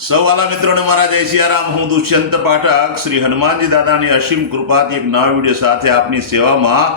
સૌ વાલા મિત્રોને મારા જય સિયારામ. હું દુષ્યંત પાઠક શ્રી હનુમાનજી દાદાની અસીમ કૃપાથી એક નવા વિડીયો સાથે આપની સેવામાં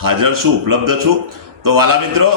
હાજર છું, ઉપલબ્ધ છું. તો વાલા મિત્રો,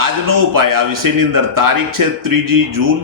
આજનો ઉપાય આ વિષયની અંદર તારીખ છે 3 જૂન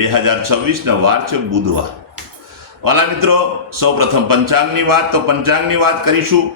2026 વાર છે બુધવાર. વાલા મિત્રો, સૌ પ્રથમ પંચાંગની વાત. તો પંચાંગની વાત કરીશું.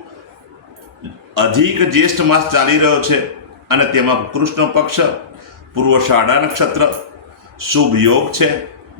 અધિક જ્યેષ્ઠ માસ ચાલી રહ્યો છે અને તેમાં કૃષ્ણ પક્ષ, પૂર્વષાઢા નક્ષત્ર, શુભ યોગ છે,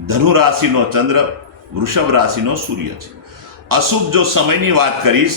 ધનુ રાશિનો ચંદ્ર, વૃષભ રાશિનો સૂર્ય છે. અશુભ જો સમયની વાત કરીશ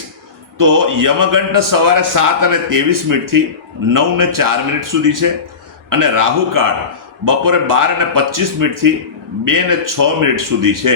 તો યમગંટ સવારે 7:23 થી 9:04 સુધી છે અને રાહુકાળ બપોરે 12:25 થી 2:06 સુધી છે.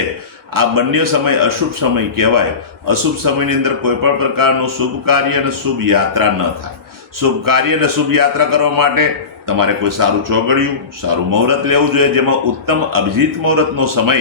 આ બંને સમય અશુભ સમય કહેવાય. અશુભ સમયની અંદર કોઈ પણ પ્રકારનું શુભ કાર્ય અને શુભ યાત્રા ન થાય. શુભ કાર્ય અને શુભ યાત્રા કરવા માટે તમારે કોઈ સારું ચોગડિયું, સારું મુહૂર્ત લેવું જોઈએ, જેમાં ઉત્તમ અભિજીત મુહૂર્તનો સમય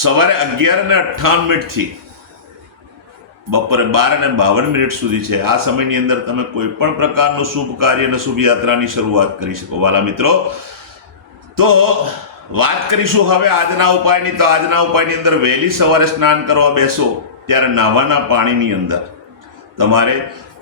સવારે 11:58 થી બપોરે 12:52 સુધી છે. આ સમયની અંદર તમે કોઈ પણ પ્રકારનું શુભ કાર્ય અને શુભ યાત્રાની શરૂઆત કરી શકો. વાલા મિત્રો, તો વાત કરીશું હવે આજના ઉપાયની. તો આજના ઉપાયની અંદર વહેલી સવારે સ્નાન કરવા બેસો ત્યારે નાવાના પાણીની અંદર તમારે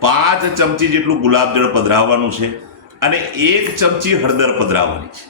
5 ચમચી જેટલું ગુલાબજળ પધરાવવાનું છે અને 1 ચમચી હળદર પધરાવવાની છે.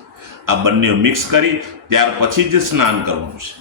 આ બંને મિક્સ કરી ત્યાર પછી જ સ્નાન કરવાનું છે.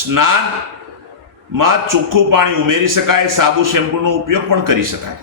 સ્નાનમાં ચોખ્ખું પાણી ઉમેરી શકાય, સાબુ શેમ્પૂનો ઉપયોગ પણ કરી શકાય.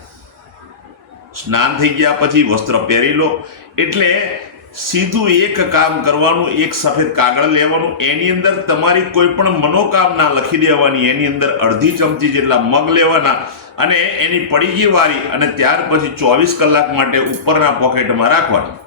સ્નાન થઈ ગયા પછી વસ્ત્ર પહેરી લો એટલે સીધું એક કામ કરવાનું. એક સફેદ કાગળ લેવાનું, એની અંદર તમારી કોઈ પણ મનોકામના લખી દેવાની. એની અંદર અડધી ચમચી જેટલા મગ લેવાના અને એની પડીકી વાળી અને ત્યાર પછી 24 કલાક માટે ઉપરના પોકેટમાં રાખવાની.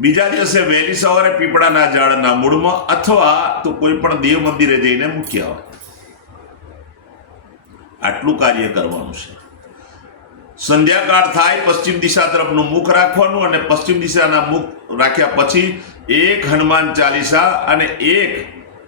બીજા દિવસે વહેલી સવારે પીપળાના ઝાડના મૂળમાં અથવા તો કોઈ પણ દેવ મંદિરે જઈને મૂકી આવવા. આટલું કાર્ય કરવાનું છે. સંધ્યાકાળ થાય પશ્ચિમ દિશા તરફનું મુખ રાખવાનું અને પશ્ચિમ દિશાના મુખ રાખ્યા પછી 1 હનુમાન ચાલીસા અને 1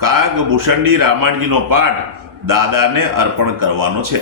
કાગ ભૂષંડી રામાયણજીનો પાઠ દાદાને અર્પણ કરવાનો છે.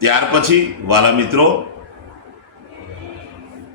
ત્યાર પછી વાલા મિત્રો,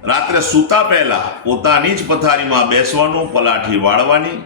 રાત્રે સૂતા પહેલા પોતાની જ પથારીમાં બેસવાનું, પલાઠી વાળવાની.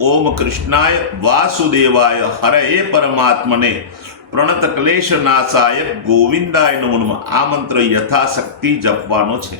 ઓમ કૃષ્ણાય વાસુદેવાય હરએ પરમાત્મને પ્રણત ક્લેશ નાશાય ગોવિંદાય નમો નમઃ. આ મંત્ર યથાશક્તિ જપવાનો છે.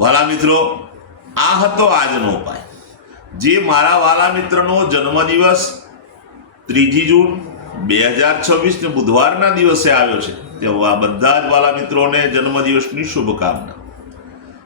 વાલા મિત્રો, આ હતો આજનો ઉપાય. જે મારા વાલા મિત્રનો જન્મદિવસ 3 જૂન 2026 બુધવારના દિવસે આવ્યો છે, તેવા બધા જ વાલા મિત્રોને જન્મદિવસની શુભકામના.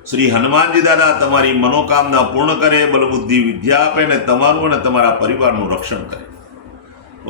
શ્રી હનુમાનજી દાદા તમારી મનોકામના પૂર્ણ કરે, બલબુદ્ધિ વિદ્યા આપે અને તમારું અને તમારા પરિવારનું રક્ષણ કરે.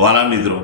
વાલા મિત્રો,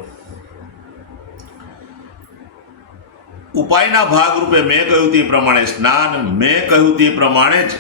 ઉપાયના ભાગરૂપે મેં કહ્યું તે પ્રમાણે સ્નાન, મેં કહ્યું તે પ્રમાણે જ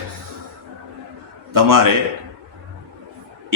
તમારે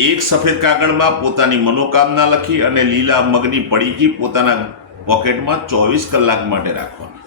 એક સફેદ કાગળમાં પોતાની મનોકામના લખી અને લીલા મગની પડીકી પોતાના પોકેટમાં 24 કલાક માટે રાખવાની.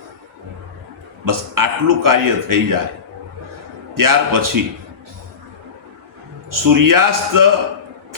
બસ આટલું કાર્ય થઈ જાય ત્યાર પછી સૂર્યાસ્ત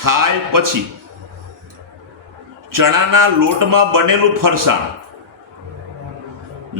થાય પછી ચણાના લોટમાં બનેલું ફરસાણ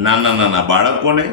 નાના નાના બાળકોને,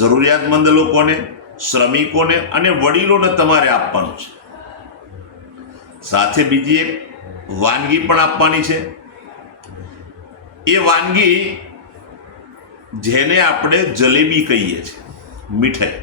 જરૂરિયાતમંદ લોકોને, શ્રમિકોને અને વડીલોને તમારે આપવાનું છે. સાથે બીજી એક વાનગી પણ આપવાની છે. એ વાનગી જેને આપણે જલેબી કહીએ છીએ, મીઠાઈ.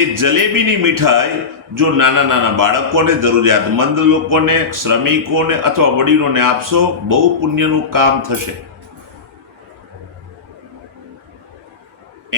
એ જલેબીની મીઠાઈ જો નાના નાના બાળકોને, જરૂરિયાતમંદ લોકોને, શ્રમિકોને અથવા વડીલોને આપશો, બહુ પુણ્યનું કામ થશે.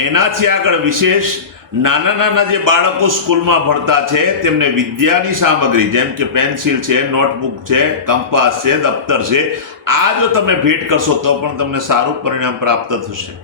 એનાથી આગળ વિશેષ નાના નાના જે બાળકો સ્કૂલમાં ભણતા છે તેમને વિદ્યાની સામગ્રી જેમ કે પેન્સિલ છે, નોટબુક છે, કંપાસ છે, દફતર છે, આ જો તમે ભેટ કરશો તો પણ તમને સારું પરિણામ પ્રાપ્ત થશે.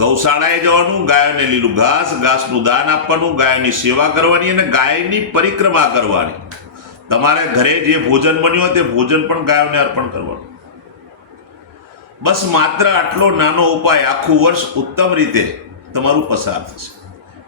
ગૌશાળાએ જવાનું, ગાયોને લીલું ઘાસનું દાન આપવાનું, ગાયોની સેવા કરવાની અને ગાયની પરિક્રમા કરવાની. તમારે ઘરે જે ભોજન બન્યું હોય તે ભોજન પણ ગાયોને અર્પણ કરવાનું. બસ માત્ર આટલો નાનો ઉપાય આખું વર્ષ ઉત્તમ રીતે તમારું પસાર થશે.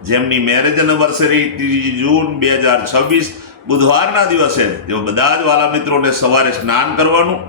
જેમની મેરેજ એનિવર્સરી 3 જૂન 2026 બુધવારના દિવસે તેઓ બધા જ વાલા મિત્રોને સવારે સ્નાન કરવાનું.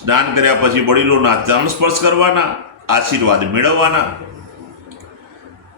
સ્નાન કર્યા પછી વડીલોના ચરણ સ્પર્શ કરવાના, આશીર્વાદ મેળવવાના.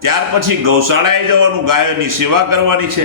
ત્યાર પછી ગૌશાળાએ જવાનું, ગાયોની સેવા કરવાની છે.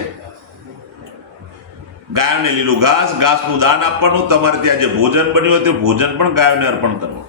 ગાયોને લીલું ઘાસનું દાન આપવાનું. તમારે ત્યાં જે ભોજન બન્યું હોય તે ભોજન પણ ગાયોને અર્પણ કરવું.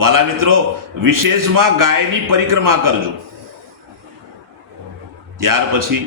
વાલા મિત્રો, વિશેષમાં ગાયની પરિક્રમા કરજો. ત્યાર પછી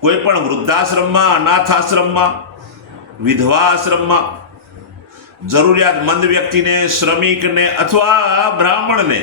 કોઈ પણ વૃદ્ધાશ્રમમાં, અનાથાશ્રમમાં, વિધવા આશ્રમમાં જરૂરિયાતમંદ વ્યક્તિને, શ્રમિકને અથવા બ્રાહ્મણને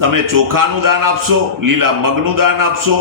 તમે ચોખાનું દાન આપશો, લીલા મગનું દાન આપશો,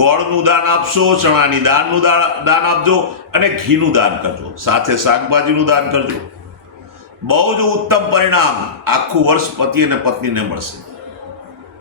ગોળનું દાન આપશો, ચણાની દાળનું દાન આપજો અને ઘીનું દાન કરજો. સાથે શાકભાજીનું દાન કરજો. બહુ જ ઉત્તમ પરિણામ આખું વર્ષ પતિ અને પત્નીને મળશે.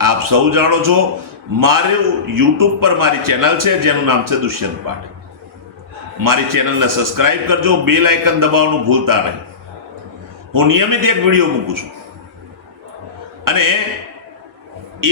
આપ સૌ જાણો છો, મારું યુટ્યુબ પર મારી ચેનલ છે જેનું નામ છે દુષ્યંત પાઠક. મારી ચેનલને સબસ્ક્રાઇબ કરજો, બેલ આઇકન દબાવવાનું ભૂલતા નહીં. હું નિયમિત એક વિડીયો મૂકું છું અને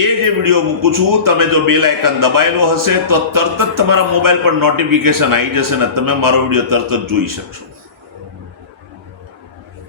એ જે વિડીયો મૂકું છું, તમે જો બેલ આઇકન દબાયેલો હશે તો તરત જ તમારા મોબાઈલ પર નોટિફિકેશન આવી જશે ને તમે મારો વિડીયો તરત જ જોઈ શકશો.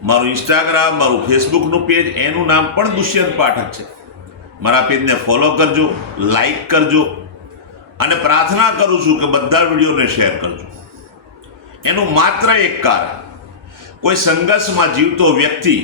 મારું ઇન્સ્ટાગ્રામ, મારું ફેસબુકનું પેજ, એનું નામ પણ દુષ્યંત પાઠક છે. મારા પેજને ફોલો કરજો, લાઈક કરજો અને પ્રાર્થના કરું છું કે બધા વિડીયોને શેર કરજો. એનું માત્ર એક કારણ, કોઈ સંઘર્ષમાં જીવતો વ્યક્તિ,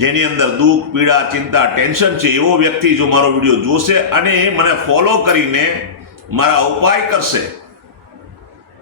જેની અંદર દુઃખ, પીડા, ચિંતા, ટેન્શન છે, એવો વ્યક્તિ જો મારો વિડીયો જોશે અને મને ફોલો કરીને મારા ઉપાય કરશે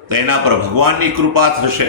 તો એના પર ભગવાનની કૃપા થશે.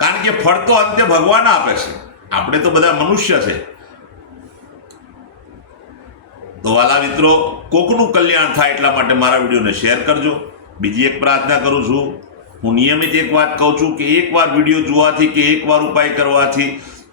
કારણ કે ફળ તો અંતે ભગવાન આપે છે, આપણે તો બધા મનુષ્ય છે. તો વાલા મિત્રો, કોકનું કલ્યાણ થાય એટલા માટે મારા વિડીયોને શેર કરજો. બીજી એક પ્રાર્થના કરું છું, હું નિયમિત એક વાત કહું છું કે એકવાર વિડીયો જોવાથી કે એકવાર ઉપાય કરવાથી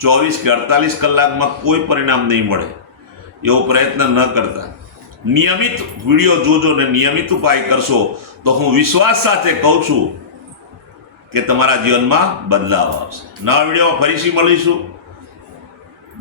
24 કે 48 કલાકમાં કોઈ પરિણામ નહીં મળે, એવો પ્રયત્ન ન કરતા. નિયમિત વિડીયો જોજો ને નિયમિત ઉપાય કરશો તો હું વિશ્વાસ સાથે કહું છું કે તમારા જીવનમાં બદલાવ આવશે. નવા વિડીયોમાં ફરીથી મળીશું.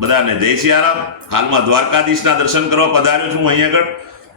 બધાને જય સિયારામ. હાલમાં દ્વારકાધીશના દર્શન કરવા પધાર્યો છું અહીં આગળ.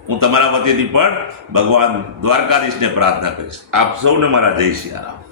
હું તમારા વતીથી પણ ભગવાન દ્વારકાધીશને પ્રાર્થના કરીશ. આપ સૌને મારા જય સિયારામ.